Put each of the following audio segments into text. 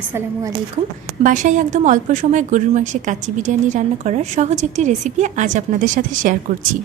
আসসালামু আলাইকুম। বাসায় একদম অল্প সময়ে গরুর মাংসের কাচ্চি বিরিয়ানি রান্না করার সহজ একটি রেসিপি আজ আপনাদের সাথে শেয়ার করছি।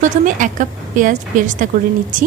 প্রথমে 1 কাপ পেঁয়াজ বেরেস্তা করে নিচ্ছি।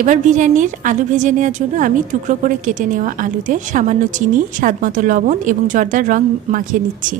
এবার বিরিয়ানির আলু ভেজে নেওয়ার জন্য আমি টুকরো করে কেটে নেওয়া আলুতে সামান্য চিনি, স্বাদমতো লবণ এবং জর্দার রং মাখিয়ে নিচ্ছি।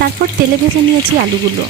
তারপর তেলে ভেজে নিয়েছি আলুগুলো।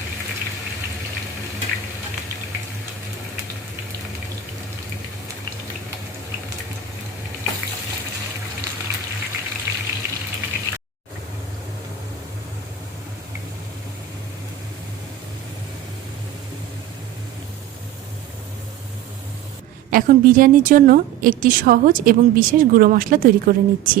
এখন বিরিয়ানির জন্য একটি সহজ এবং বিশেষ গুঁড়ো মশলা তৈরি করে নিচ্ছি।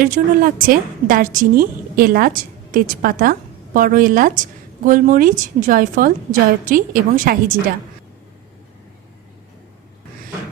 এর জন্য লাগছে দারচিনি, এলাচ, তেজপাতা, বড় এলাচ, গোলমরিচ, জয়ফল, জয়ত্রী এবং শাহি জিরা।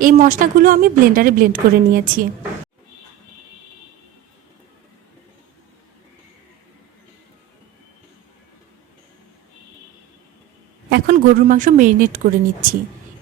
এই মশলাগুলো আমি ব্লেন্ডারে ব্লেন্ড করে নিয়েছি। এখন গরুর মাংস ম্যারিনেট করে নিচ্ছি।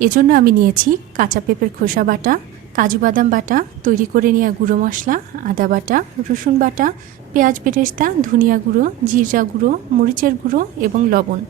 এজন্য আমি নিয়েছি কাঁচা পেঁপের খোসা বাটা, কাজু বাদাম বাটা, তৈরি করে নেওয়া গুঁড়ো মশলা, আদা বাটা, রসুন বাটা, পেঁয়াজ বেরেস্তা, ধনিয়া গুঁড়ো, জিরা গুঁড়ো, মরিচের গুঁড়ো এবং লবণ।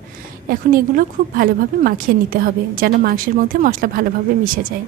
এখন এগুলো খুব ভালোভাবে মাখিয়ে নিতে হবে যেন মাংসের মধ্যে মশলা ভালোভাবে মিশে যায়।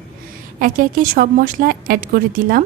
একে একে সব মশলা অ্যাড করে দিলাম।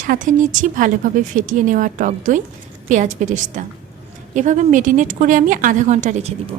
সাথে নিচ্ছি ভালোভাবে ফেটিয়ে নেওয়া টক দই, পেঁয়াজ বেরেস্তা। এভাবে ম্যারিনেট করে আমি আধা ঘন্টা রেখে দিব।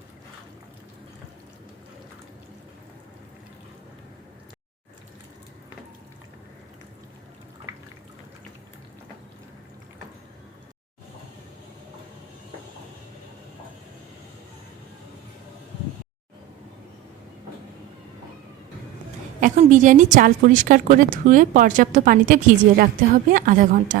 এখন বিরিয়ানি চাল পরিষ্কার করে ধুয়ে পর্যাপ্ত পানিতে ভিজিয়ে রাখতে হবে আধা ঘন্টা।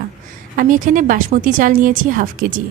আমি এখানে বাসমতি চাল নিয়েছি হাফ কেজি।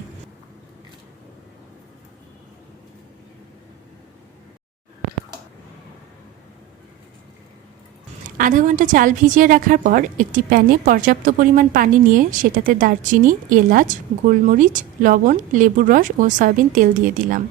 আধা ঘন্টা চাল ভিজিয়ে রাখার পর একটি প্যানে পর্যাপ্ত পরিমাণ পানি নিয়ে সেটাতে দারচিনি, এলাচ, গোলমরিচ, লবণ, লেবুর রস ও সয়াবিন তেল দিয়ে দিলাম।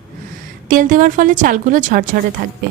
তেল দেওয়ার ফলে চালগুলো ঝরঝরে থাকবে।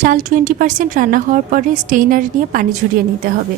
চাল 20% রান্না হওয়ার পরে স্টেইনারে নিয়ে পানি ঝরিয়ে নিতে হবে।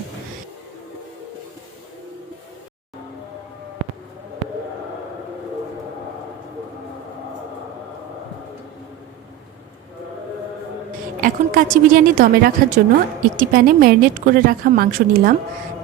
এখন কাচ্চি বিরিয়ানি দমে রাখার জন্য একটি প্যানে ম্যারিনেট করে রাখা মাংস নিলাম।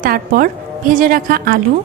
তারপর ভেজে রাখা আলু,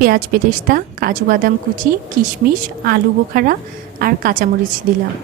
পেঁয়াজ বেরেস্তা, কাজু বাদাম কুচি, কিশমিশ, আলু বোখারা আর কাঁচামরিচ দিলাম।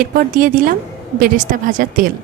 এরপর দিয়ে দিলাম বেরেস্তা ভাজা তেল।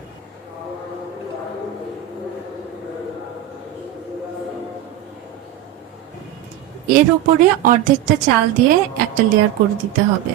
এর ওপরে অর্ধেকটা চাল দিয়ে একটা লেয়ার করে দিতে হবে।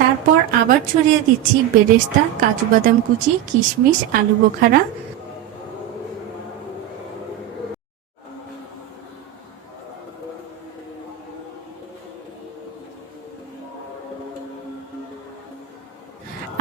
তারপর আবার ছড়িয়ে দিচ্ছি বেরেস্তা, কাজু বাদাম কুচি, কিশমিশ, আলু বোখারা।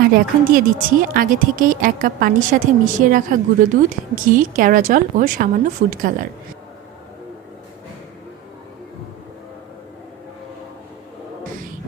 আর এখন দিয়ে দিচ্ছি আগে থেকেই 1 কাপ পানির সাথে মিশিয়ে রাখা গুঁড়ো দুধ, ঘি, কেওড়া জল ও সামান্য ফুড কালার।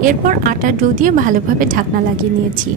এরপর আটার ডো দিয়ে ভালোভাবে ঢাকনা লাগিয়ে নিয়েছি।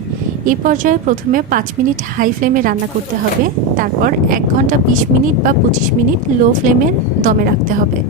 এই পর্যায়ে প্রথমে 5 মিনিট হাই ফ্লেমে রান্না করতে হবে, তারপর 1 ঘন্টা 20 মিনিট বা 25 মিনিট লো ফ্লেমে দমে রাখতে হবে।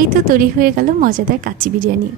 এই তো তৈরি হয়ে গেল মজাদার কাচ্চি বিরিয়ানি।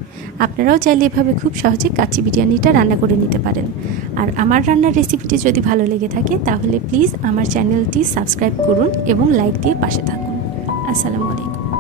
আপনারাও চাইলে এভাবে খুব সহজে কাচ্চি বিরিয়ানিটা রান্না করে নিতে পারেন। আর আমার রান্নার রেসিপিটি যদি ভালো লেগে থাকে তাহলে প্লিজ আমার চ্যানেলটি সাবস্ক্রাইব করুন এবং লাইক দিয়ে পাশে থাকুন। আসসালামু আলাইকুম।